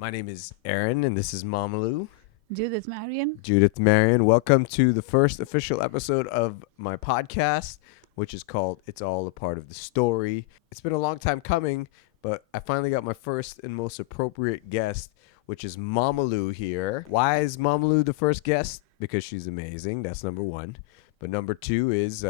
My name is Aaron, and this is Mamalu. Judith Marion. Judith Marion, welcome to the first official episode of my podcast, which is called It's All a Part of the Story. It's been a long time coming, but I finally got my first and most appropriate guest, which is Mamalu here. Why is Mamalu the first guest? Because she's amazing. That's number one. But number two is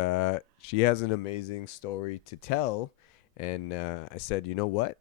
she has an amazing story to tell. And I said, you know what?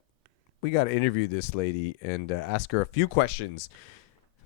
We got to interview this lady and ask her a few questions.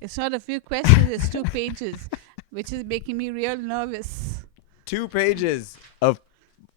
It's not a few questions, it's 2 pages, which is making me real nervous. 2 pages of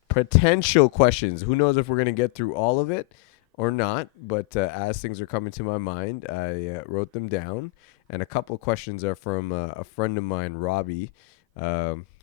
potential questions. Who knows if we're going to get through all of it or not, but as things are coming to my mind, I wrote them down. And a couple of questions are from a friend of mine, Robbie,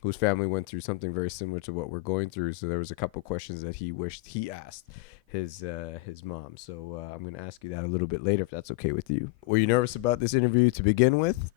whose family went through something very similar to what we're going through. So there was a couple of questions that he wished he asked his mom. So I'm going to ask you that a little bit later, if that's okay with you. Were you nervous about this interview to begin with?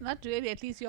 Not really, at least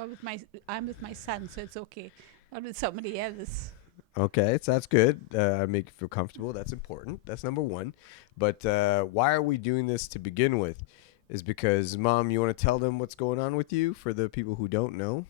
I'm with my son, so it's okay. Not with somebody else. Okay, so that's good. I make you feel comfortable. That's important. That's number one. But why are we doing this to begin with? Is because, Mom, you want to tell them what's going on with you for the people who don't know?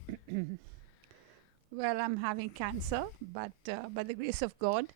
Well, I'm having cancer, but by the grace of God,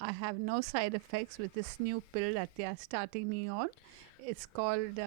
I have no side effects with this new pill that they are starting me on. It's called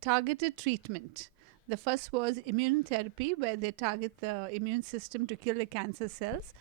targeted treatment. The first was immunotherapy, where they target the immune system to kill the cancer cells.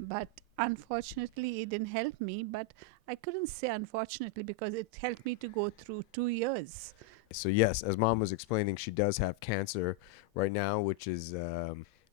But unfortunately, it didn't help me. But I couldn't say unfortunately because it helped me to go through 2 years. So, yes, as Mom was explaining, she does have cancer right now, which is,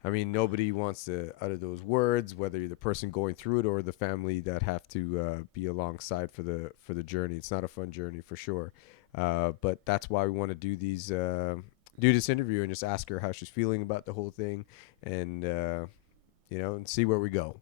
nobody wants to utter those words, whether you're the person going through it or the family that have to be alongside for the journey. It's not a fun journey for sure. But that's why we want to do this interview and just ask her how she's feeling about the whole thing and, and see where we go.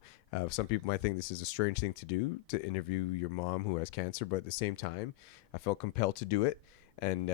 Some people might think this is a strange thing to do, to interview your mom who has cancer, but at the same time, I felt compelled to do it. And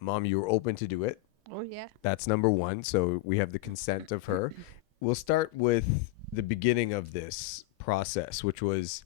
Mom, you were open to do it. Oh, yeah. That's number one. So we have the consent of her. We'll start with the beginning of this process, which was,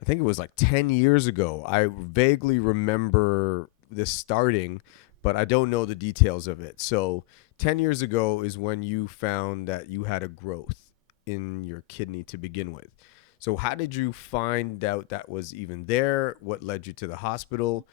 I think it was like 10 years ago. I vaguely remember this starting, but I don't know the details of it. So 10 years ago is when you found that you had a growth in your kidney to begin with. So how did you find out that was even there? What led you to the hospital?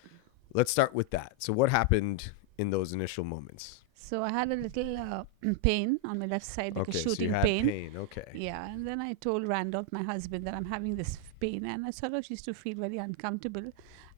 Let's start with that. So what happened in those initial moments? So I had a little pain on my left side, like a Okay, so you shooting had pain. pain. Okay. Yeah, and then I told Randolph, my husband, that I'm having this pain, and I sort of used to feel very uncomfortable.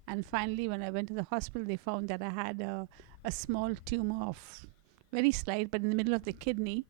And finally, when I went to the hospital, they found that I had a small tumor of very slight, but in the middle of the kidney,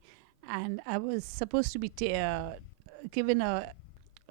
and I was supposed to be given a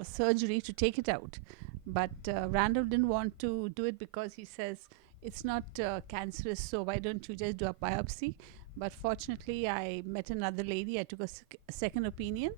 surgery to take it out. But Randolph didn't want to do it because he says it's not cancerous, so why don't you just do a biopsy? But fortunately, I met another lady. I took a second opinion,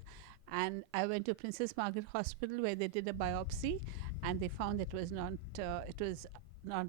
and I went to Princess Margaret Hospital where they did a biopsy, and they found it was not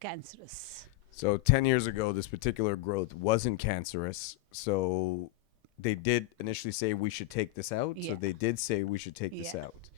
cancerous. So 10 years ago, this particular growth wasn't cancerous. So they did initially say we should take this out. Yeah. So they did say we should take this Yeah. out.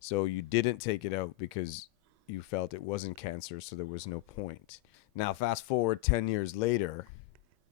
So you didn't take it out because you felt it wasn't cancer, so there was no point. Now, fast forward 10 years later,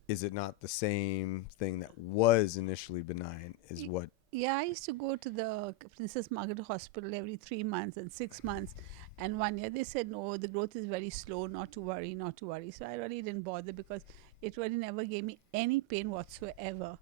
is it not the same thing that was initially benign? Is what? Yeah, I used to go to the Princess Margaret Hospital every 3 months and 6 months. And 1 year they said, no, the growth is very slow, not to worry, not to worry. So I really didn't bother because it really never gave me any pain whatsoever.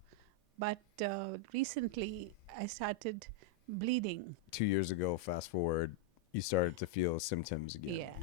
But recently I started bleeding. 2 years ago, fast forward, you started to feel symptoms again. Yeah.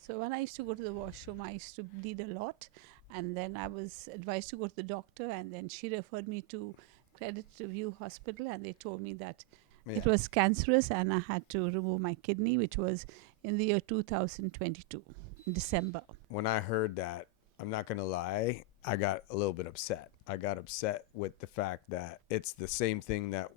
So when I used to go to the washroom, I used to bleed a lot. And then I was advised to go to the doctor. And then she referred me to Credit Review Hospital. And they told me that it was cancerous and I had to remove my kidney, which was in the year 2022, in December. When I heard that, I'm not going to lie, I got a little bit upset. I got upset with the fact that it's the same thing that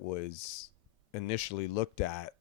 was initially looked at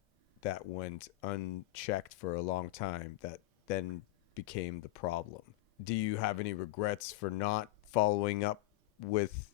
that went unchecked for a long time that then became the problem. Do you have any regrets for not following up with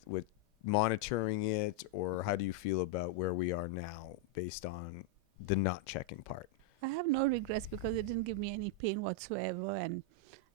monitoring it, or how do you feel about where we are now based on the not checking part? I have no regrets because it didn't give me any pain whatsoever, and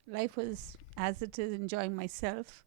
life was as it is, enjoying myself,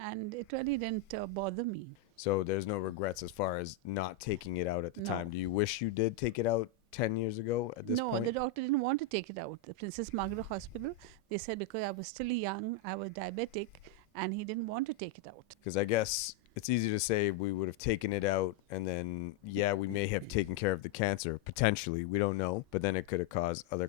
and it really didn't bother me. So there's no regrets as far as not taking it out at the time. No. Do you wish you did take it out 10 years ago at this No, the point? doctor didn't want to take it out. The Princess Margaret Hospital, they said because I was still young, I was diabetic, and he didn't want to take it out. Because I guess it's easy to say we would have taken it out and then, yeah, we may have taken care of the cancer, potentially. We don't know. But then it could have caused other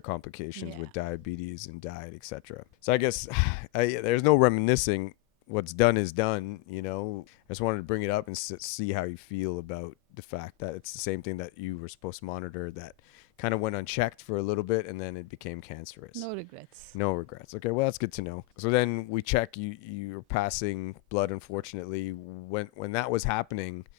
complications Yeah. with diabetes and diet, etc. So I guess there's no reminiscing. What's done is done, you know. I just wanted to bring it up and see how you feel about the fact that it's the same thing that you were supposed to monitor that kind of went unchecked for a little bit and then it became cancerous. No regrets. No regrets. Okay, well that's good to know. So then we check you're passing blood, unfortunately. When that was happening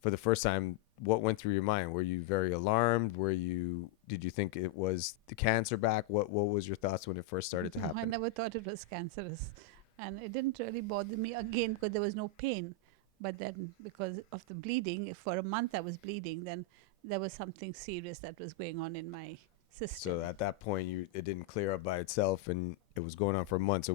for the first time, what went through your mind? Were you very alarmed? Did you think it was the cancer back? What was your thoughts when it first started to No, I happen? never thought it was cancerous. And it didn't really bother me again because there was no pain. But then, because of the bleeding, if for a month I was bleeding, then there was something serious that was going on in my system. So at that point it didn't clear up by itself and it was going on for months. So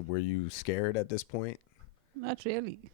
were you scared at this point? Not really.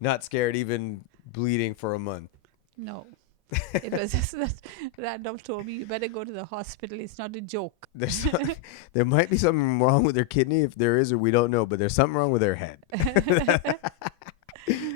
Not scared, even bleeding for a month. No. It was just that Randolph told me, you better go to the hospital. It's not a joke. There might be something wrong with her kidney. If there is, or we don't know, but there's something wrong with her head.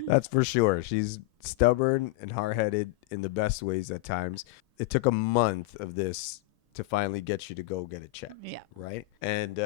That's for sure. She's stubborn and hard-headed in the best ways at times. It took a month of this to finally get you to go get it checked. Yeah. Right? And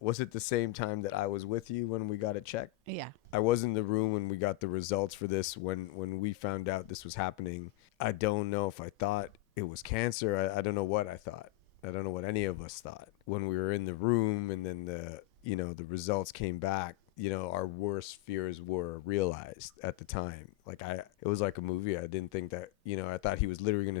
was it the same time that I was with you when we got it checked? Yeah. I was in the room when we got the results for this, when we found out this was happening. I don't know if I thought it was cancer. I don't know what I thought. I don't know what any of us thought. When we were in the room and then the results came back, our worst fears were realized at the time. It was like a movie. I didn't think that, I thought he was literally going to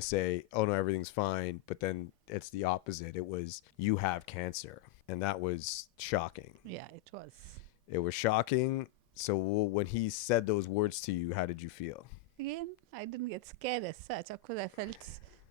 say, oh no, everything's fine. But then it's the opposite. It was, you have cancer. And that was shocking. Yeah, it was. It was shocking. So when he said those words to you, how did you feel? Again, I didn't get scared as such. Of course, I felt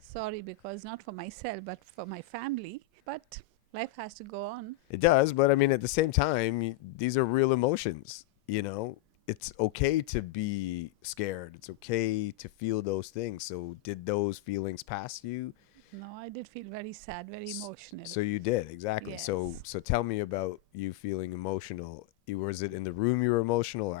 sorry because not for myself, but for my family. But life has to go on. It does, but I mean, at the same time, these are real emotions. It's okay to be scared. It's okay to feel those things. So did those feelings pass you? No, I did feel very sad, very emotional. So you did, exactly. Yes. So tell me about you feeling emotional. Was it in the room you were emotional or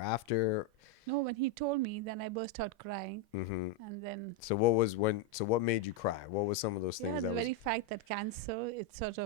after? No, when he told me, then I burst out crying. Mm-hmm. And then, So what made you cry? What was some of those things yeah, the that was, very fact that cancer, it's such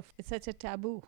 a taboo.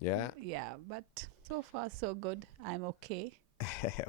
yeah? Yeah, but so far so good. I'm okay.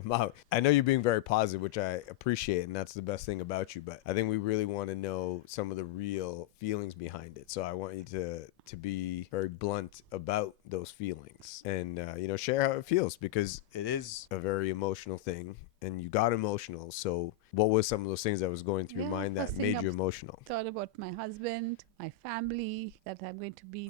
Mom, I know you're being very positive, which I appreciate, and that's the best thing about you. But I think we really want to know some of the real feelings behind it. So I want you to be very blunt about those feelings, and share how it feels, because it is a very emotional thing, and you got emotional. So what was some of those things that was going through your mind that first thing made you emotional? thought about my husband, my family, that I'm going to be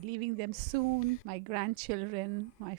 leaving them soon, my grandchildren, my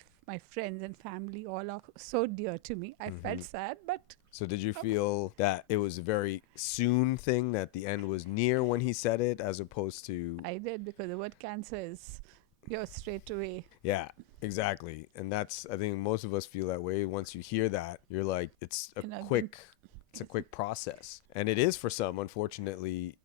friends and family, all are so dear to me. I felt sad, but So did you feel that it was a very soon thing, that the end was near when he said it, as opposed to... I did, because the word cancer is you're straight away. Yeah, exactly. And that's, I think most of us feel that way. Once you hear that, you're like, it's a quick process. And it is for some, unfortunately.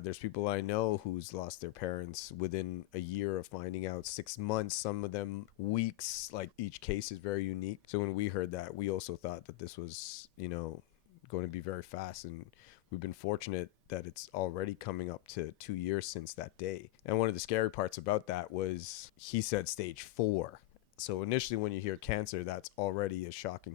There's people I know who's lost their parents within a year of finding out, 6 months, some of them weeks. Like, each case is very unique. So when we heard that, we also thought that this was, going to be very fast. And we've been fortunate that it's already coming up to 2 years since that day. And one of the scary parts about that was he said stage 4. So initially when you hear cancer, that's already a shocking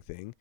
thing.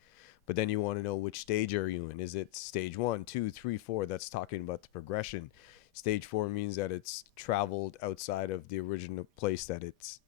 But then you want to know, which stage are you in? Is it stage 1, 2, 3, 4? That's talking about the progression. Stage 4 means that it's traveled outside of the original place that it's,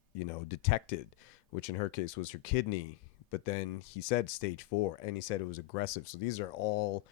detected, which in her case was her kidney. But then he said stage 4, and he said it was aggressive. So these are all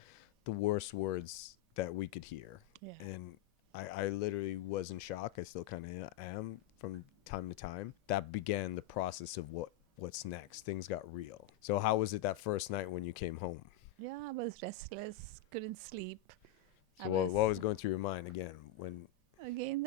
the worst words that we could hear. Yeah. And I literally was in shock. I still kind of am from time to time. That began the process of what's next. Things got real. So how was it that first night when you came home? Yeah, I was restless, couldn't sleep. So what was going through your mind again when... Again,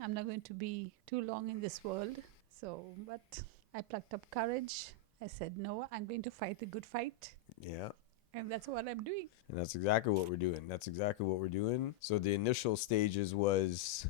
I'm not going to be too long in this world. So, but I plucked up courage. I said, no, I'm going to fight the good fight. Yeah. And that's what I'm doing. And that's exactly what we're doing. That's exactly what we're doing. So the initial stages was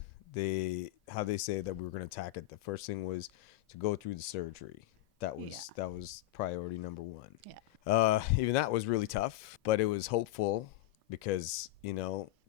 how they say that we were going to attack it. The first thing was to go through the surgery. That was priority number one. Yeah. Even that was really tough, but it was hopeful because,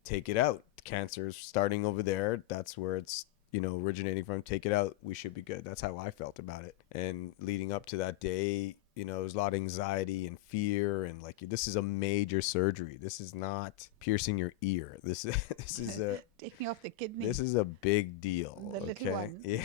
take it out. Cancer's starting over there. That's where it's, originating from. Take it out. We should be good. That's how I felt about it. And leading up to that day, there was a lot of anxiety and fear, and like, this is a major surgery. This is not piercing your ear. This is a taking off the kidney. This is a big deal. The little one. Yeah.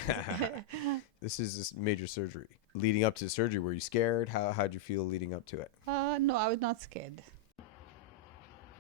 This is a major surgery. Leading up to the surgery, were you scared? How'd you feel leading up to it? No, I was not scared.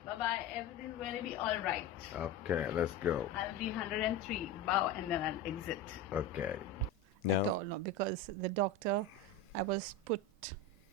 Bye-bye. Everything's going to be all right. Okay, let's go. I'll be 103. Bow, and then I'll exit. Okay. At all, no, because the doctor I was put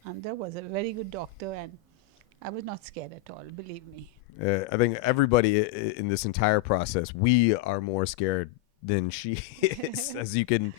under was a very good doctor, and I was not scared at all, believe me. I think everybody in this entire process, we are more scared than she is, as you could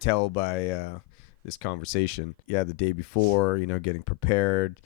tell by this conversation. Yeah, the day before, getting prepared,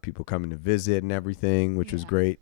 people coming to visit and everything, which was great.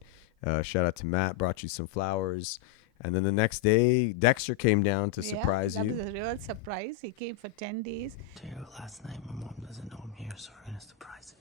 Shout out to Matt, brought you some flowers. And then the next day, Dexter came down to surprise you. That was a real surprise. He came for 10 days. Tell you last night, my mom doesn't know I'm here, so we're going to surprise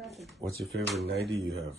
it. What's your favorite nightie you have?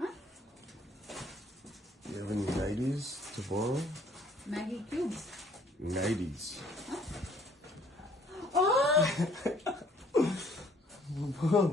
Huh? You have any nighties to borrow? Maggie cubes. Nighties. Huh? Oh!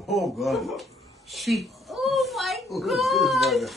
Oh, God. She. Oh my God!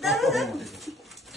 That was a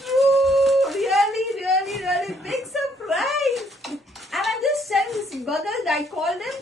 true, really big surprise. And I just sent his brother, I called him,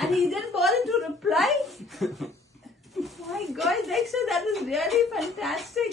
and he didn't bother to reply. My God, Dexter, that is really fantastic.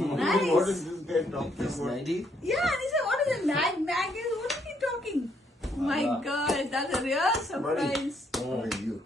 Nice. What is this guy talking about? Yeah, and he said, what is it, Mag is? What is he talking? My God, that's a real surprise. Oh, you.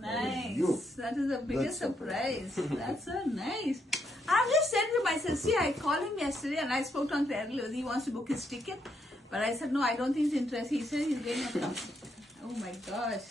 Nice. That is the biggest surprise. That's so nice. I'm just saying to myself, see, I called him yesterday and I spoke to Uncle Errol. He wants to book his ticket. But I said, no, I don't think he's interested. He said he's going to come. Oh my gosh.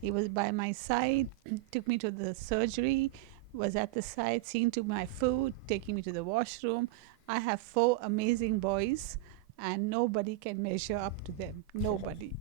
He was by my side, took me to the surgery, was at the side, seeing to my food, taking me to the washroom. I have 4 amazing boys and nobody can measure up to them. Nobody.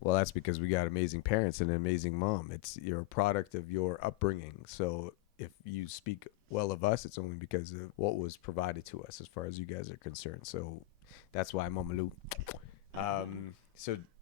Well, that's because we got amazing parents and an amazing mom. You're a product of your upbringing. So if you speak well of us, it's only because of what was provided to us as far as you guys are concerned. So that's why Mama Lou.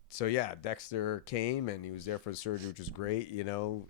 So yeah, Dexter came and he was there for the surgery, which was great.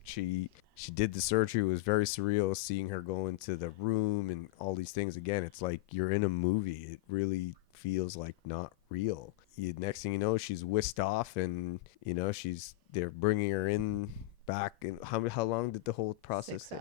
She did the surgery. It was very surreal seeing her go into the room and all these things. Again, it's like you're in a movie. It really feels like not real. Next thing you know, she's whisked off, and they're bringing her in back. And how long did the whole process take?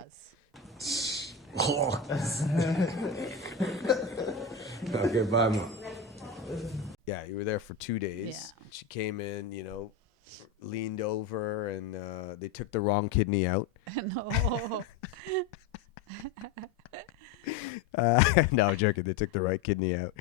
Oh. Okay, bye, Mom. Yeah, you were there for 2 days. Yeah. She came in, leaned over, and they took the wrong kidney out. No. No, I'm joking. They took the right kidney out.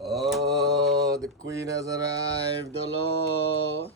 Oh, the queen has arrived. Hello.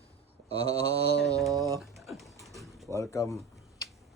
Oh, welcome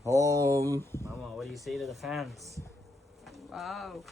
home. Mama, what do you say to the fans? Wow.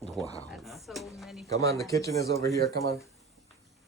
Wow. That's so many. Come on, the kitchen is over here. Come on.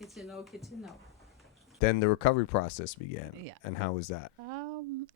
Kitchen no. Then the recovery process began. Yeah. And how was that?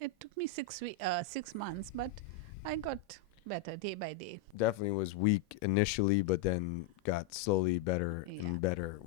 It took me 6 months, but I got better day by day. Definitely was weak initially, but then got slowly better and better,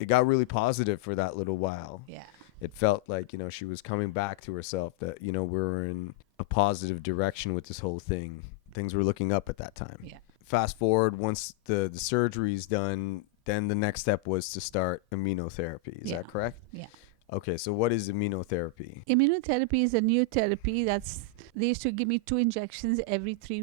it got really positive for that little while. Yeah. It felt like, she was coming back to herself, that, we were in a positive direction with this whole thing. Things were looking up at that time. Yeah. Fast forward, once the surgery's done, then the next step was to start immunotherapy. Is that correct? Yeah. Okay, so what is immunotherapy? Immunotherapy is a new therapy they used to give me 2 injections every 3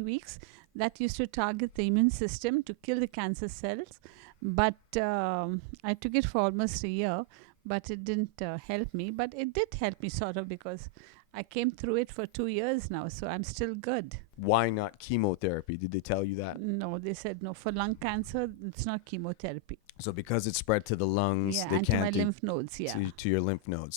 weeks. That used to target the immune system to kill the cancer cells. But I took it for almost a year, but it didn't help me. But it did help me sort of, because I came through it for 2 years now, so I'm still good. Why not chemotherapy? Did they tell you that? No, they said no. For lung cancer, it's not chemotherapy. So because it spread to the lungs, Yeah, they and to my can't do lymph nodes. Yeah. to your lymph nodes.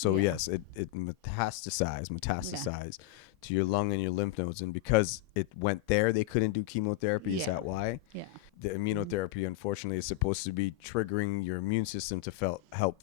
So Yeah. yes, it metastasized to your lung and your lymph nodes, and because it went there, they couldn't do chemotherapy. Is Yeah. that why? Yeah. The immunotherapy, unfortunately, is supposed to be triggering your immune system to help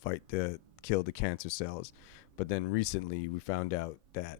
kill the cancer cells, but then recently we found out that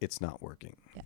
it's not working. Yeah.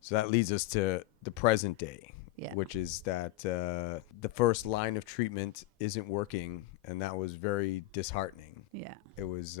So that leads us to the present day. Yeah. Which is that the first line of treatment isn't working, and that was very disheartening. Yeah. It was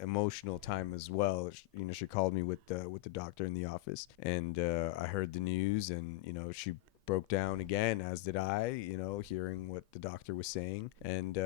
emotional time as well. She called me with the doctor in the office, and I heard the news, and she broke down again, as did I. Hearing what the doctor was saying, and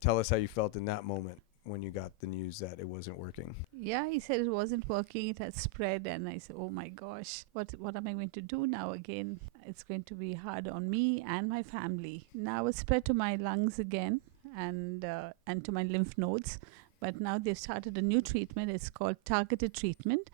tell us how you felt in that moment when you got the news that it wasn't working. Yeah, he said it wasn't working. It had spread, and I said, "Oh my gosh, what am I going to do now again? It's going to be hard on me and my family." Now it's spread to my lungs again, and to my lymph nodes. But now they've started a new treatment. It's called targeted treatment,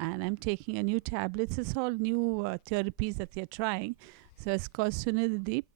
and I'm taking a new tablets. It's all new therapies that they're trying. So it's called Sunidip,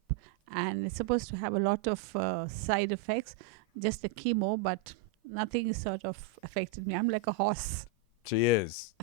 and it's supposed to have a lot of side effects. Just the chemo, but nothing sort of affected me. I'm like a horse. She is.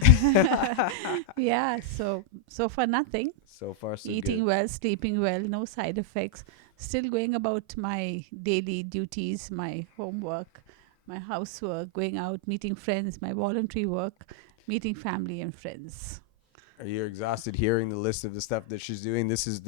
Yeah, so far nothing. So far, so Eating good. well, sleeping well, no side effects. Still going about my daily duties, my homework, my housework, going out, meeting friends, my voluntary work, meeting family and friends. Are you exhausted hearing the list of the stuff that she's doing? This is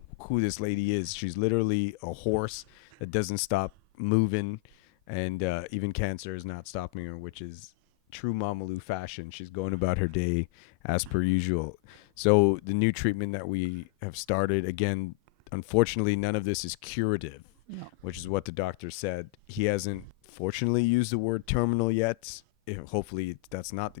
who this lady is. She's literally a horse that doesn't stop moving, and even cancer is not stopping her, which is true Mamalu fashion. She's going about her day as per usual. So the new treatment that we have started, again, unfortunately, none of this is curative, No. which is what the doctor said. He hasn't, fortunately, used the word terminal yet. Hopefully that's not the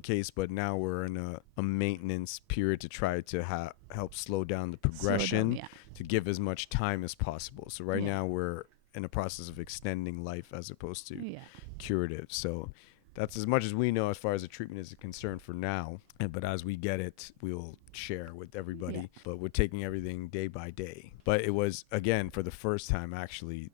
case, but now we're in a maintenance period to try to help slow down the progression, yeah. to give as much time as possible. So right Yeah. now we're in a process of extending life as opposed to Yeah. curative. So that's as much as we know as far as the treatment is concerned for now. But as we get it, we'll share with everybody. Yeah. But we're taking everything day by day. But it was, again, for the first time, actually,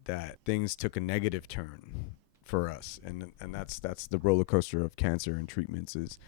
that things took a negative turn for us. And that's the roller coaster of cancer and treatments is,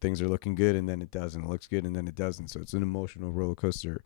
things are looking good and then it doesn't. It looks good and then it doesn't. So it's an emotional roller coaster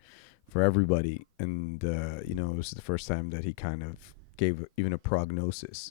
for everybody. And, it was the first time that he kind of gave even a prognosis,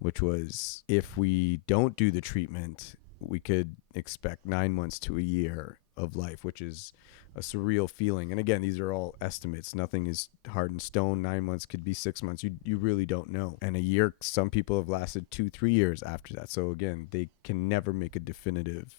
which was if we don't do the treatment, we could expect 9 months to a year of life, which is a surreal feeling. And again, these are all estimates. Nothing is hard in stone. 9 months could be 6 months. You really don't know. And a year, some people have lasted 2-3 years after that. So again, they can never make a definitive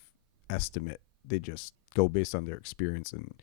estimate. They just go based on their experience and,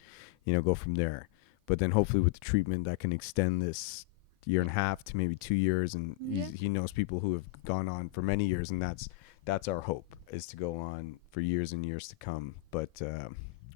go from there. But then hopefully with the treatment that can extend this year and a half to maybe 2 years. And he knows people who have gone on for many years. And that's our hope, is to go on for years and years to come. But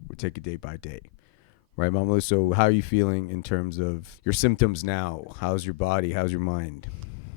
we take it day by day. Right, Mamalu? So how are you feeling in terms of your symptoms now? How's your body? How's your mind?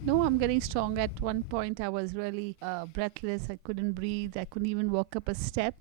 No, I'm getting strong. At one point, I was really breathless. I couldn't breathe. I couldn't even walk up a step.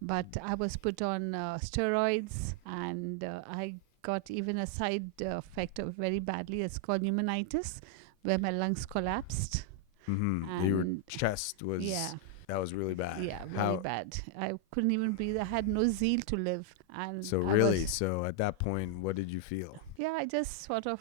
But I was put on steroids, and I got even a side effect of very badly. It's called pneumonitis, where my lungs collapsed. Mm-hmm. Your chest was... Yeah. That was really bad. Yeah, very bad. I couldn't even breathe. I had no zeal to live. And so so at that point, what did you feel? Yeah, I just sort of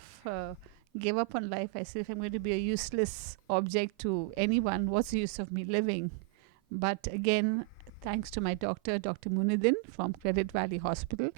gave up on life. I said, if I'm going to be a useless object to anyone, what's the use of me living? But again, thanks to my doctor, Dr. Munidin from Credit Valley Hospital,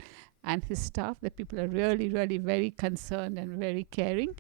and his staff, the people are really, really very concerned and very caring.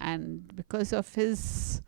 And because of his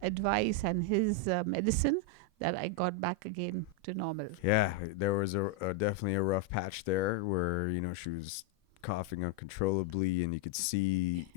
advice and his medicine, that I got back again to normal. Yeah, there was definitely a rough patch there where, she was coughing uncontrollably, and you could see,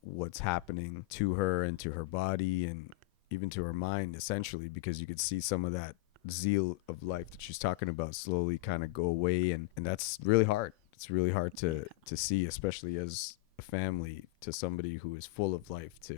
what's happening to her and to her body and even to her mind, essentially, because you could see some of that zeal of life that she's talking about slowly kind of go away. And that's really hard. It's really hard to see, especially as a family, to somebody who is full of life, to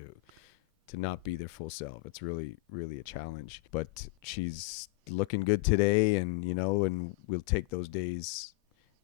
not be their full self. It's really, really a challenge. But she's looking good today, and and we'll take those days,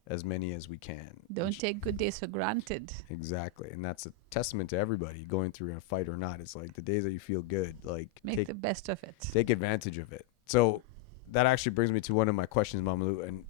as many as we can. Don't take good days for granted. Exactly. And that's a testament to everybody going through a fight or not. It's like the days that you feel good, like Make the best of it. take advantage of it. So that actually brings me to one of my questions, Mama Lou, and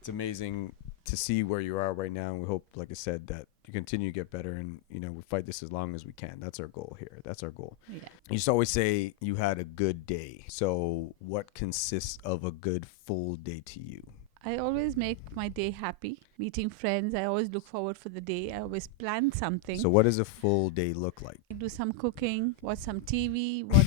it's amazing to see where you are right now, and we hope, like I said, that you continue to get better, and we fight this as long as we can. That's our goal here. That's our goal. Yeah. You used to always say you had a good day. So what consists of a good full day to you? I always make my day happy. Meeting friends. I always look forward for the day. I always plan something. So what does a full day look like? Do some cooking, watch some TV, watch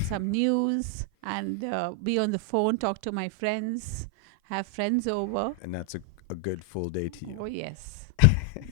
some news, and be on the phone, talk to my friends, have friends over. And that's a good full day to you. Oh, yes.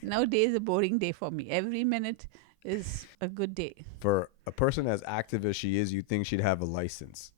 Nowadays, a boring day for me. Every minute is a good day. For a person as active as she is, you'd think she'd have a license.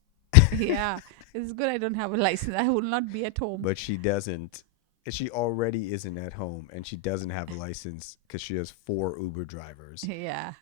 Yeah, it's good I don't have a license. I will not be at home. But she doesn't. She already isn't at home, and she doesn't have a license because she has 4 Uber drivers Yeah,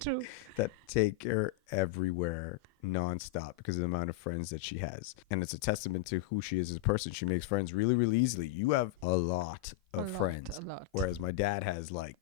true. that take her everywhere nonstop because of the amount of friends that she has. And it's a testament to who she is as a person. She makes friends really, really easily. You have a lot of friends, A lot. whereas my dad has like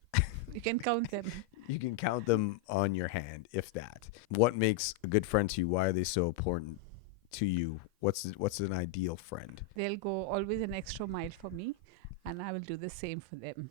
You can count them. you can count them on your hand, if that. What makes a good friend to you? Why are they so important to you? What's an ideal friend? They'll go always an extra mile for me, and I will do the same for them.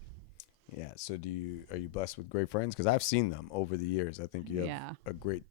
Yeah. So are you blessed with great friends? Because I've seen them over the years. I think you have a great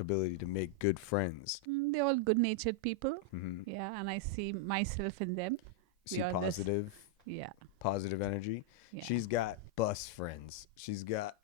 ability to make good friends. They're all good-natured people. Mm-hmm. Yeah, and I see myself in them. See We are this- positive Yeah. positive energy. Yeah. She's got bus friends. She's got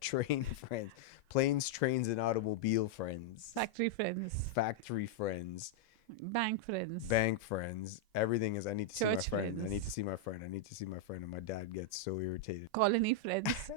train friends, planes, trains, and automobile friends, Factory friends, factory friends, bank friends. bank friends. Everything is, I need to see my Church friend. I friends. need to see my friend. I need to see my friend. And my dad gets so irritated. Colony friends.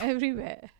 Everywhere.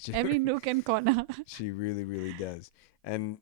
She, Every nook and corner. she really, really does. And,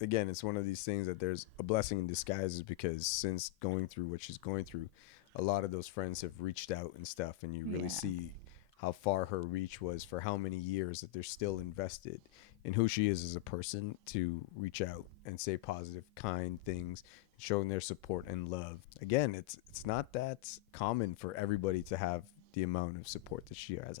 again, it's one of these things that there's a blessing in disguise, is because since going through what she's going through, a lot of those friends have reached out and stuff. And you really see how far her reach was for how many years, that they're still invested in who she is as a person, to reach out and say positive, kind things, showing their support and love. Again, it's not that common for everybody to have the amount of support that she has.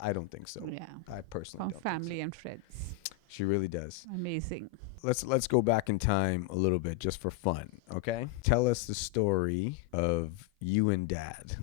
I don't think so. Yeah. I personally From don't family think so. and friends. She really does. Amazing. Let's go back in time a little bit just for fun, okay? Tell us the story of you and Dad.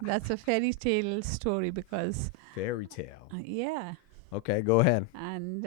That's a fairy tale story because, Fairy tale. yeah. Okay, go ahead. And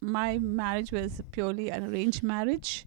my marriage was purely an arranged marriage.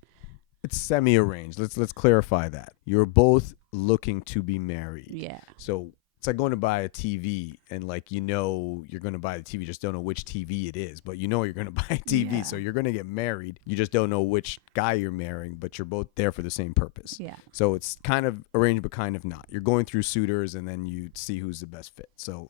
It's semi-arranged. Let's clarify that. You're both looking to be married. Yeah. So it's like going to buy a TV, and you're going to buy the TV, just don't know which TV it is, but you're going to buy a TV. Yeah. So you're going to get married. You just don't know which guy you're marrying, but you're both there for the same purpose. Yeah. So it's kind of arranged, but kind of not. You're going through suitors, and then you see who's the best fit. So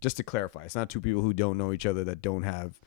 just to clarify, it's not two people who don't know each other, that don't have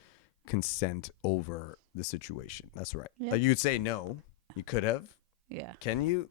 consent over the situation. That's right. Yeah. Like, you could say no. You could have. Yeah. Can you?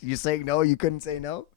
You saying no? You couldn't say no?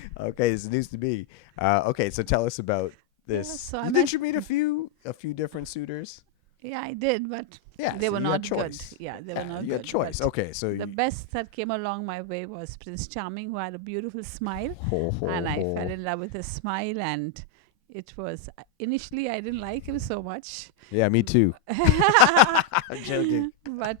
Okay, this is news to me. Okay, so tell us about this. Yeah, so I Did met- you meet a few different suitors? Yeah, I did, but Yeah, they so were you had not good. choice. Yeah, they were not You good. had choice. but Okay, so The best that came along my way was Prince Charming, who had a beautiful smile. And I fell in love with his smile, and it was, initially I didn't like him so much. Yeah, me too. I'm joking. But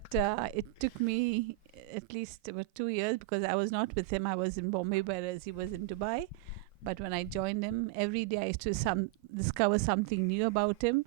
it took me at least about 2 years, because I was not with him. I was in Bombay, whereas he was in Dubai. But when I joined him, every day I used to discover something new about him.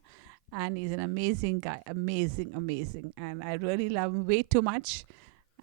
And he's an amazing guy. Amazing, amazing. And I really love him way too much.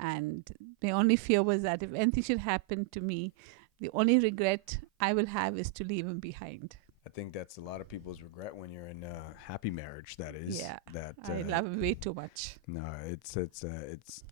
And my only fear was that if anything should happen to me, the only regret I will have is to leave him behind. I think that's a lot of people's regret when you're in a happy marriage. That is. Yeah, That I love him way too much. No, it's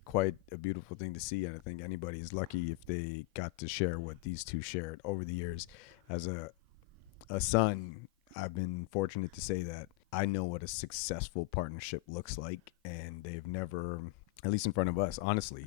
quite a beautiful thing to see, and I think anybody is lucky if they got to share what these two shared over the years. As a son, I've been fortunate to say that I know what a successful partnership looks like, and they've never, at least in front of us, honestly,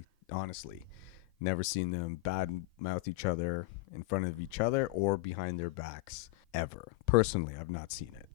never seen them bad mouth each other in front of each other or behind their backs ever. Personally, I've not seen it.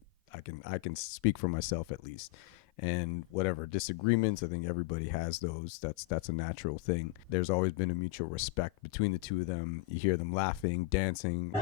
I can speak for myself at least. And whatever disagreements, I think everybody has those. That's a natural thing. There's always been a mutual respect between the two of them. You hear them laughing, dancing.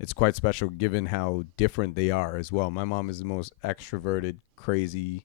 It's quite special given how different they are as well. My mom is the most extroverted, crazy,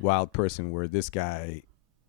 wild person, where this guy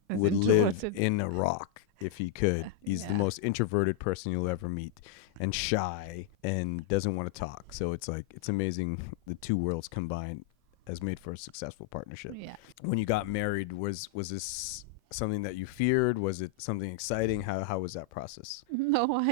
would live in a rock if he could. He's the most introverted person you'll ever meet, and shy, and doesn't want to talk. So it's like, it's amazing the two worlds combined has made for a successful partnership. Yeah. When you got married, was this something that you feared? Was it something exciting? How was that process? No,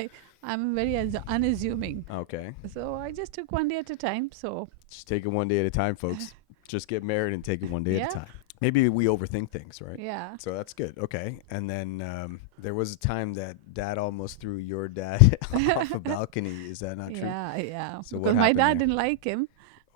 I'm very unassuming. Okay. So I just took one day at a time. So Just take it one day at a time, folks. Just get married and take it one day at a time. Maybe we overthink things, right? yeah. So that's good. Okay. And then there was a time that dad almost threw your dad off a balcony. Is that not true? Yeah. So what because my happened dad there? didn't like him.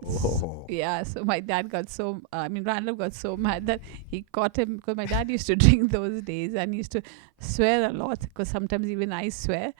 Oh. Yeah, so my dad got Randall got so mad that he caught him, because my dad used to drink those days and used to swear a lot, because sometimes even I swear.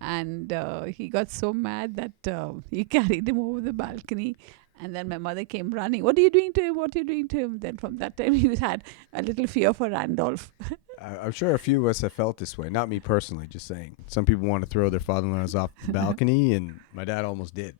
And he got so mad that he carried him over the balcony. And then my mother came running. What are you doing to him? What are you doing to him? Then from that time, he had a little fear for Randolph. I'm sure a few of us have felt this way. Not me personally, just saying. Some people want to throw their father-in-laws off the balcony, and my dad almost did.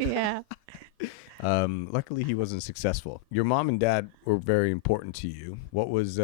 Yeah. Luckily, he wasn't successful. Your mom and dad were very important to you. What was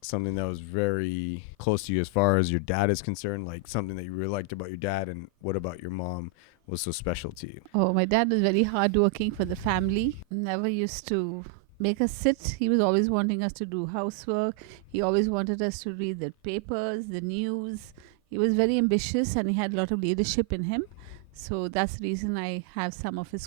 something that was very close to you as far as your dad is concerned? Like something that you really liked about your dad, and what about your mom was so special to you? Oh, my dad was very hardworking for the family. Never used to make us sit. He was always wanting us to do housework. He always wanted us to read the papers, the news. He was very ambitious, and he had a lot of leadership in him. So that's the reason I have some of his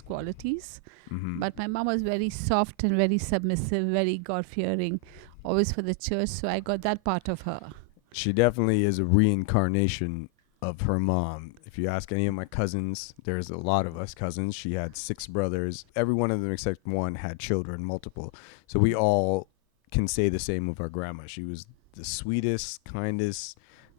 qualities. Mm-hmm. But my mom was very soft and very submissive, very God-fearing, always for the church. So I got that part of her. She definitely is a reincarnation of her mom. If you ask any of my cousins, there's a lot of us cousins. She had 6 brothers. Every one of them except one had children, multiple. So we all can say the same of our grandma. She was the sweetest, kindest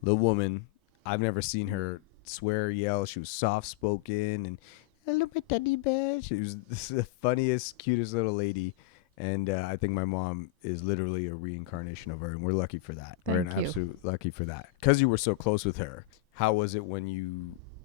little woman. I've never seen her swear, yell. She was soft-spoken and hello, my teddy bear. She was the funniest, cutest little lady. And I think my mom is literally a reincarnation of her, and we're lucky for that. We're Thank you. absolute lucky for that. Because you were so close with her, how was it when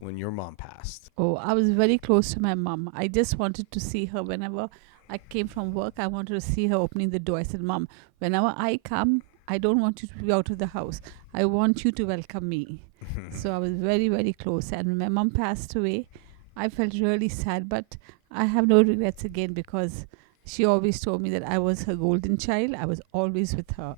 your mom passed? Oh, I was very close to my mom. I just wanted to see her whenever I came from work. I wanted to see her opening the door. I said, Mom, whenever I come, I don't want you to be out of the house. I want you to welcome me. So I was very, very close. And when my mom passed away, I felt really sad. But I have no regrets again, because she always told me that I was her golden child. I was always with her.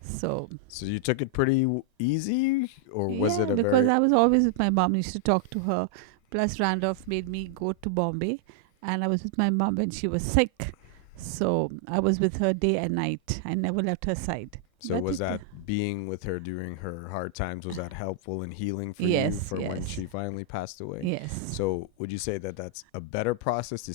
So you took it pretty easy, or was it a because very... I was always with my mom. I used to talk to her. Plus, Randolph made me go to Bombay, and I was with my mom when she was sick. So I was with her day and night. I never left her side. So But was that being with her during her hard times, was that helpful and healing for you Yes, for when yes. she finally passed away? Yes. So would you say that that's a better process to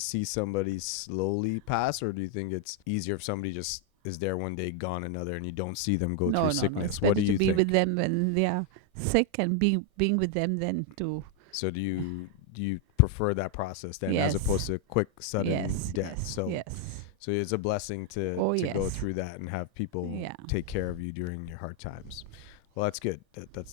see somebody slowly pass, or do you think it's easier if somebody just is there one day, gone another, and you don't see them go through sickness? It's What better do you to be think? with them when they are sick, and being with them then to... So do you prefer that process then, as Yes. opposed to quick sudden Yes, death? yes, So yes. so it's a blessing to Oh, go yes. through that and have people Yeah. take care of you during your hard times. Well, that's good. That's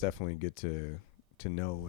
definitely good to know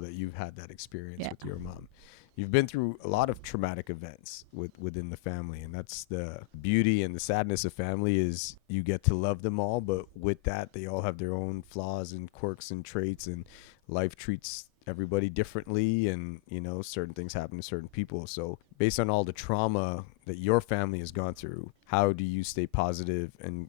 that you've had that experience Yeah. with your mom. You've been through a lot of traumatic events within the family, and that's the beauty and the sadness of family is you get to love them all, but with that, they all have their own flaws and quirks and traits, and life treats everybody differently, and certain things happen to certain people. So based on all the trauma that your family has gone through, how do you stay positive and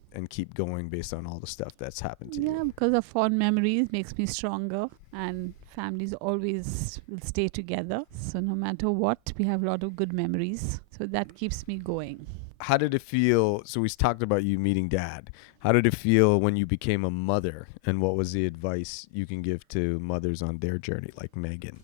keep going based on all the stuff that's happened to Yeah, you? because of fond memories makes me stronger, and families always will stay together. So no matter what, we have a lot of good memories. So that keeps me going. How did it feel? So we talked about you meeting dad. How did it feel when you became a mother, and what was the advice you can give to mothers on their journey, like Megan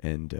and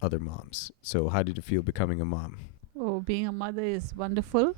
other moms? So how did it feel becoming a mom? Oh, being a mother is wonderful.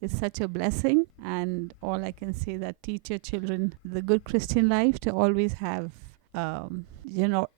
It's such a blessing, and all I can say that teach your children the good Christian life to always have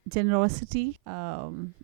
generosity,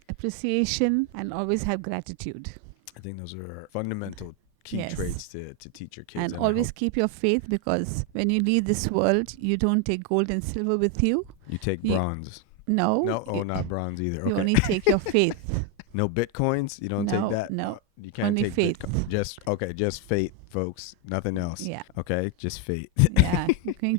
appreciation, and always have gratitude. I think those are fundamental key Yes. traits to teach your kids. And I always hope keep your faith, because when you leave this world, you don't take gold and silver with you. you take you- bronze. No. No, not bronze either. You Okay. only take your faith. No bitcoins. You don't No, take that. no. You can't Only take faith. Bitcoin. Just faith, folks. Nothing else. Yeah. Okay, just faith. Yeah. Going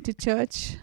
to church,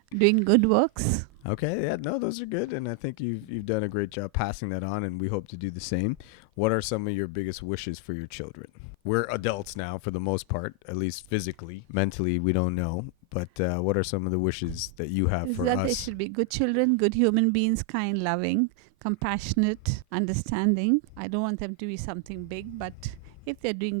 doing good works. Okay, yeah, no, those are good, and I think you've done a great job passing that on, and we hope to do the same. What are some of your biggest wishes for your children? We're adults now, for the most part, at least physically. Mentally, we don't know, but what are some of the wishes that you have Is for that they us? should be good children, good human beings, kind, loving, compassionate, understanding. I don't want them to be something big, but if they're doing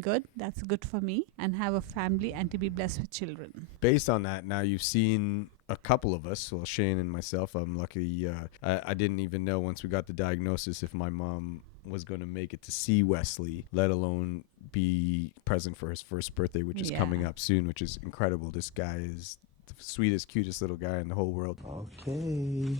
good, that's good for me, and have a family and to be blessed with children. Based on that, now you've seen a couple of us, well, Shane and myself. I'm lucky. I didn't even know once we got the diagnosis if my mom was going to make it to see Wesley, let alone be present for his first birthday, which is coming up soon, which is incredible. This guy is the sweetest, cutest little guy in the whole world. Okay.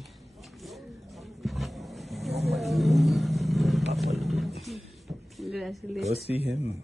Go see him.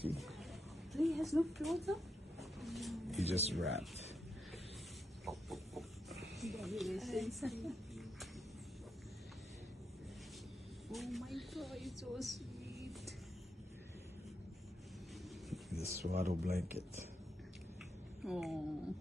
See. He has no clothes on? He just wrapped. Oh my God, it's so sweet. The swaddle blanket. Oh.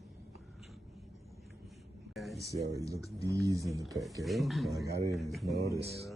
You see how he looks D's in the pic, eh? Like, I didn't even notice.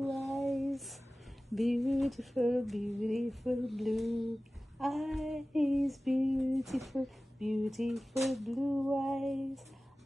Eyes, beautiful, beautiful blue eyes, beautiful, beautiful blue eyes.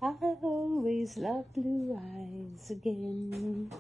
I always love blue eyes again.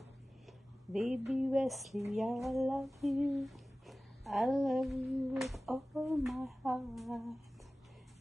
Baby Wesley, I love you. I love you with all my heart.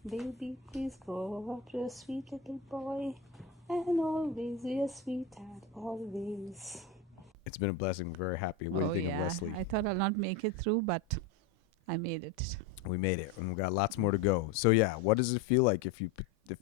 Baby, please grow up a sweet little boy, and always be a sweetheart, always. It's been a blessing. We're very happy. What do you think of Wesley? I thought I'll not make it through, but I made it. We made it, and we've got lots more to go. So yeah, what does it feel like if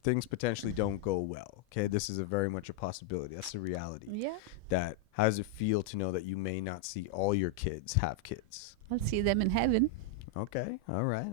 things potentially don't go well? Okay, this is a very much a possibility. That's the reality. Yeah. That how does it feel to know that you may not see all your kids have kids? I'll see them in heaven. Okay, all right.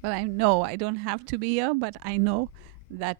But I know I don't have to be here, but I know that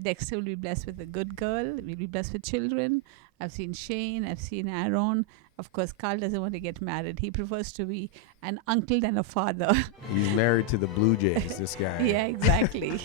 Dexter will be blessed with a good girl. We'll be blessed with children. I've seen Shane. I've seen Aaron. Of course, Carl doesn't want to get married. He prefers to be an uncle than a father. He's married to the Blue Jays, this guy. Yeah, exactly.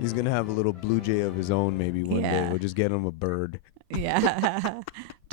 He's going to have a little Blue Jay of his own maybe one day. Yeah. We'll just get him a bird Yeah.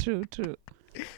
True.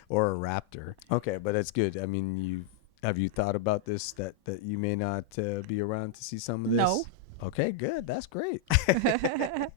or a raptor. Okay, but that's good. I mean, have you thought about this, that you may not be around to see some of this? No. Okay, good. That's great.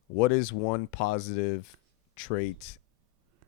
What is one positive trait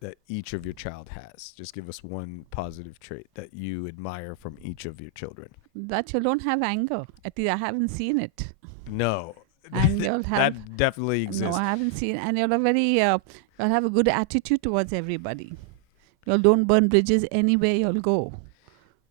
that each of your child has? Just give us one positive trait that you admire from each of your children. That you don't have anger. At least I haven't seen it. No. And you'll have... that definitely No, exists. I haven't seen. And you'll you'll have a good attitude towards everybody. You don't burn bridges anywhere you'll go.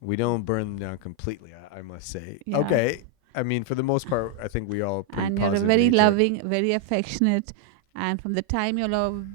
We don't burn them down completely, I must say. Yeah. Okay. I mean, for the most part, I think we all pretty And you're a positive very nature. loving, very affectionate. And from the time you're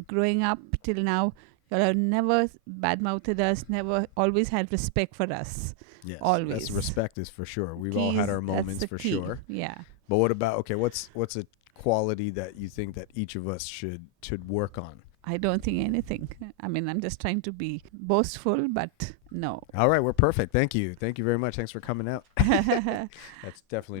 growing up till now, Y'all have never badmouthed us, never, always had respect for us. Yes, that's Always. respect is for sure. We've all had Keys, our that's moments the for key. sure. Yeah. But what about, okay, what's a quality that you think that each of us should work on? I don't think anything. I mean, I'm just trying to be boastful, but no. All right, we're perfect. Thank you. Thank you very much. Thanks for coming out. That's definitely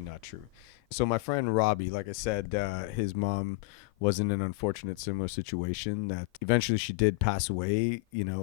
not true. So my friend Robbie, like I said, his mom was in an unfortunate similar situation that eventually she did pass away,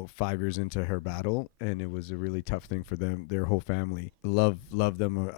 5 years into her battle. And it was a really tough thing for them, their whole family. Love them.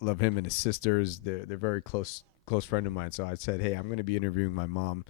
Love him and his sisters. They're very close friend of mine. So I said, hey, I'm going to be interviewing my mom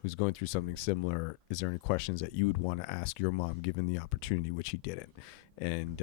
who's going through something similar. Is there any questions that you would want to ask your mom given the opportunity, which he didn't? And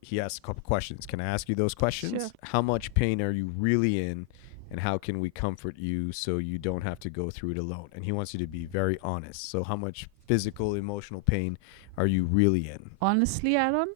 he asked a couple questions. Can I ask you those questions? Sure. How much pain are you really in? And how can we comfort you so you don't have to go through it alone? And he wants you to be very honest. So how much physical, emotional pain are you really in? Honestly, Aaron,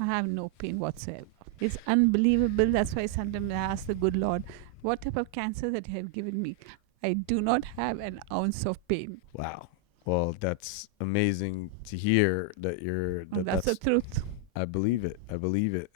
I have no pain whatsoever. It's unbelievable. That's why sometimes I ask the good Lord, what type of cancer that you have given me? I do not have an ounce of pain. Wow. Well, that's amazing to hear that And that's the truth. I believe it.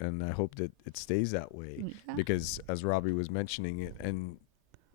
And I hope that it stays that way. Yeah. Because as Robbie was mentioning it, and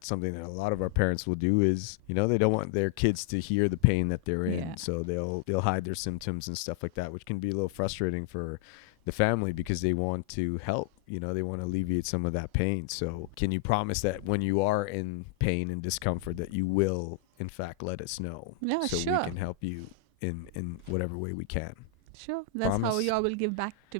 something that a lot of our parents will do is, they don't want their kids to hear the pain that they're in. Yeah. So they'll hide their symptoms and stuff like that, which can be a little frustrating for the family because they want to help, they want to alleviate some of that pain. So can you promise that when you are in pain and discomfort that you will in fact let us know? Yeah, so sure. we can help you in whatever way we can. Sure. That's how Promise? y'all will give back to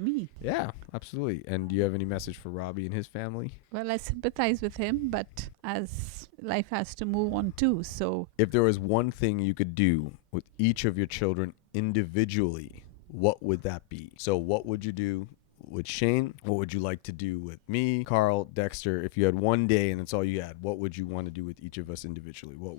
me. Yeah, absolutely. And do you have any message for Robbie and his family? Well, I sympathize with him, but as life has to move on too, so If there was one thing you could do with each of your children individually, what would that be? So what would you do with Shane? What would you like to do with me, Carl, Dexter? If you had one day and it's all you had, what would you want to do with each of us individually? What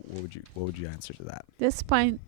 would you answer to that? just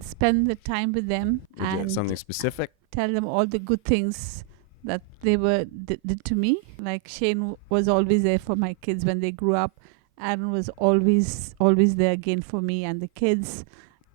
spend the time with them Would you have and something specific? tell them all the good things that they did to me. Like Shane was always there for my kids when they grew up. Aaron was always there again for me, and the kids,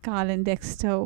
Carl and Dexter,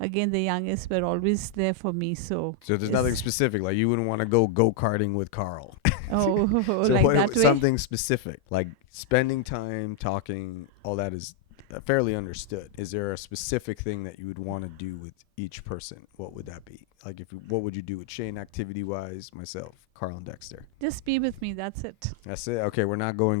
again the youngest, were always there for me. So There's nothing specific. Like you wouldn't want to go go-karting with Carl. so So like that way. something specific, like spending time, talking, all that is fairly understood. Is there a specific thing that you would want to do with each person? What would that be? Like what would you do with Shane activity-wise, myself, Carl and Dexter? Just be with me. That's it. That's it. Okay, we're not going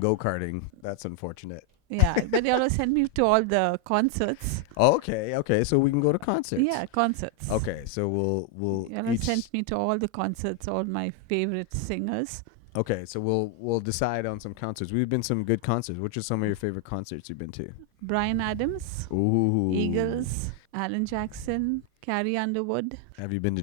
go-karting. That's unfortunate. Yeah, but they always send me to all the concerts. Okay. So we can go to concerts. Yeah, concerts. Okay, so we'll They always each. sent me to all the concerts, all my favorite singers. Okay, so we'll decide on some concerts. We've been some good concerts. Which are some of your favorite concerts you've been to? Brian Adams, Ooh. Eagles, Alan Jackson, Carrie Underwood, Have you been to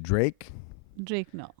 Drake? Drake. No,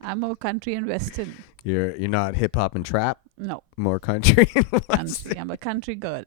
I'm more country and western. You're not hip hop and trap. No, More country. country. I'm a country girl.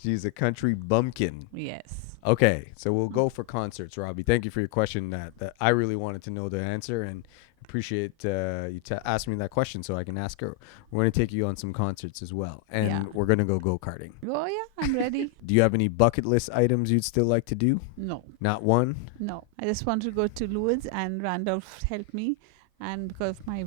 She's a country bumpkin. Yes. Okay, so we'll go for concerts, Robbie. Thank you for your question. That I really wanted to know the answer, and appreciate you asking me that question so I can ask her. We're going to take you on some concerts as well, and Yeah. we're going to go karting. Oh yeah, I'm ready. Do you have any bucket list items you'd still like to do? No, Not one. no. I just want to go to Lourdes, and Randolph helped me. And because of my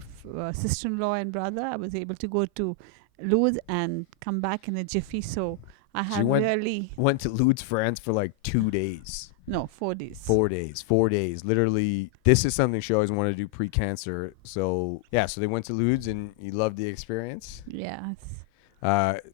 sister-in-law and brother, I was able to go to Lourdes and come back in a jiffy. So I So had you really went to Lourdes, France for like 2 days. no 4 days. 4 days. 4 days. Literally, this is something she always wanted to do pre-cancer. So yeah, so they went to Lourdes, and you loved the experience. Yes.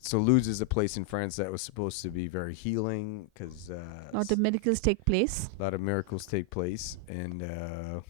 So Lourdes is a place in France that was supposed to be very healing because A lot of miracles take place. a lot of miracles take place, and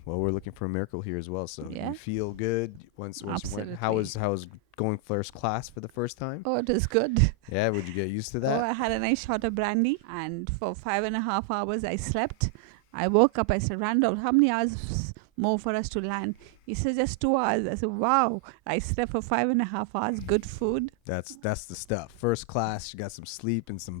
well, we're looking for a miracle here as well. So Yeah. you feel good once you went. Absolutely. How was going first class for the first time? Oh, it was good. Yeah, would you get used to Oh, that? I had a nice shot of brandy, and for 5.5 hours I slept. I woke up. I said, Randolph, how many hours more for us to land? He said, just 2 hours. I said, wow. I slept for 5.5 hours. Good food. That's the stuff. First class, you got some sleep and some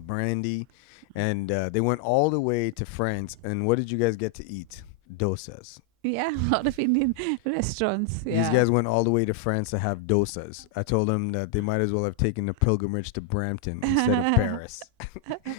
brandy, and they went all the way to France. And what did you guys get to eat? Dosas. Yeah, a lot of Indian restaurants. These Yeah. guys went all the way to France to have dosas. I told them that they might as well have taken the pilgrimage to Brampton instead of Paris.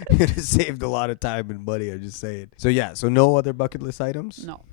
It has saved a lot of time and money, I'm just saying. So yeah, so no other bucket list items? No.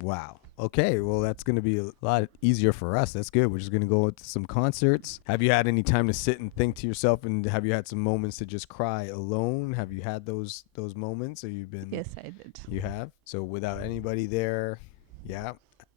Wow. Okay, well that's going to be a lot easier for us. That's good. We're just going to go to some concerts. Have you had any time to sit and think to yourself, and have you had some moments to just cry alone? Have you had those moments, or you've been? Yes, I did. You have? So without anybody there, yeah.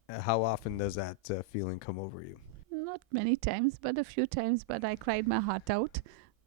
How often does that feeling come over you? Not many times, but a few times. But I cried my heart out.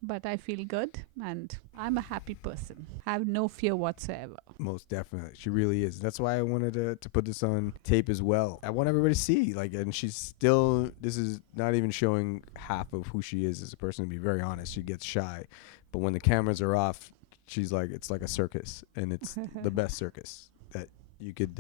But I feel good, and I'm a happy person. I have no fear whatsoever. Most definitely. She really is. That's why I wanted to put this on tape as well. I want everybody to see, like, and she's still, this is not even showing half of who she is as a person, to be very honest. She gets shy. But when the cameras are off, she's like, it's like a circus, and it's the best circus that you could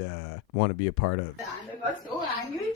want to be a part of. I got so angry.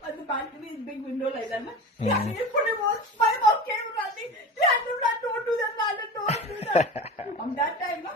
On the balcony is big window like that. Yeah, he just put him on. My mom came running. Yeah, don't do that, Madam, don't do that. From that time,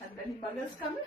and then the buggers coming.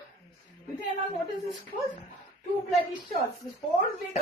You think now what is this clothes? 2 bloody shots. The spores they go.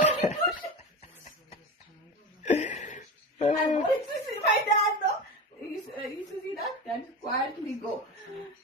And what is this? My dad, no? He used to see that. Then quietly go.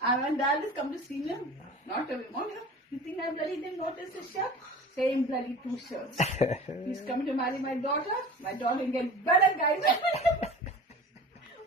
And when dad is come to see him, not a mom, you think I bloody didn't notice his shirt? Same bloody 2 shirts. He's coming to marry my daughter. My daughter gets better guys.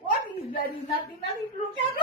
What is bloody nothing to look at.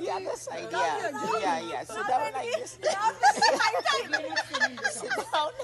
The other side, yeah. Sit down like this. Sit down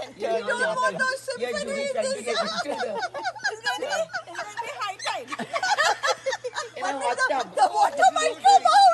and turn. You don't want no sympathy. It's going to be high tide. In a hot tub. The water might come out.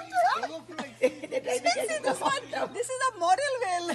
This is a model whale.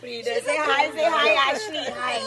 Frida, say hi, Ashley. Hi.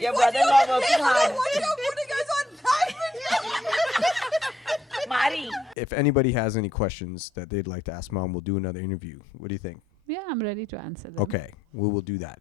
Your brother-in-law working hard. What you're putting us on time. Mari. If anybody has any questions that they'd like to ask Mom, we'll do another interview. What do you think? Yeah, I'm ready to answer them. Okay, we will do that.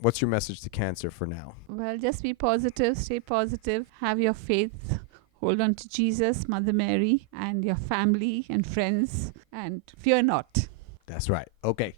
What's your message to cancer for now? Well, just be positive, stay positive, have your faith, hold on to Jesus, Mother Mary, and your family and friends, and fear not. That's right. Okay.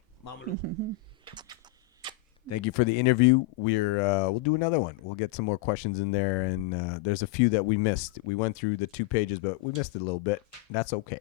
Thank you for the interview. We'll do another one. We'll get some more questions in there, and there's a few that we missed. We went through the 2 pages, but we missed it a little bit. That's okay.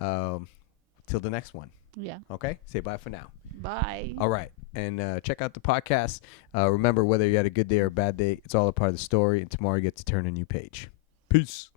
Till the next one. Yeah. Okay? Say bye for now. Bye. All right. And check out the podcast. Remember, whether you had a good day or a bad day, it's all a part of the story, and tomorrow you get to turn a new page. Peace.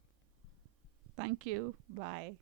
Thank you. Bye.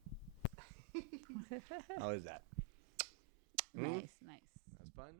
How is that? Nice, nice. That's fun.